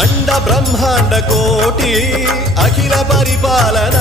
అండ బ్రహ్మాండ కోటి అఖిల పరిపాలన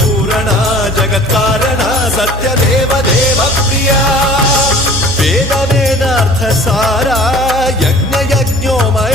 పూరణ జగత్కారణ సత్యదేవ దేవ ప్రియా వేద వేదార్థ సారా యజ్ఞ యజ్ఞోమయ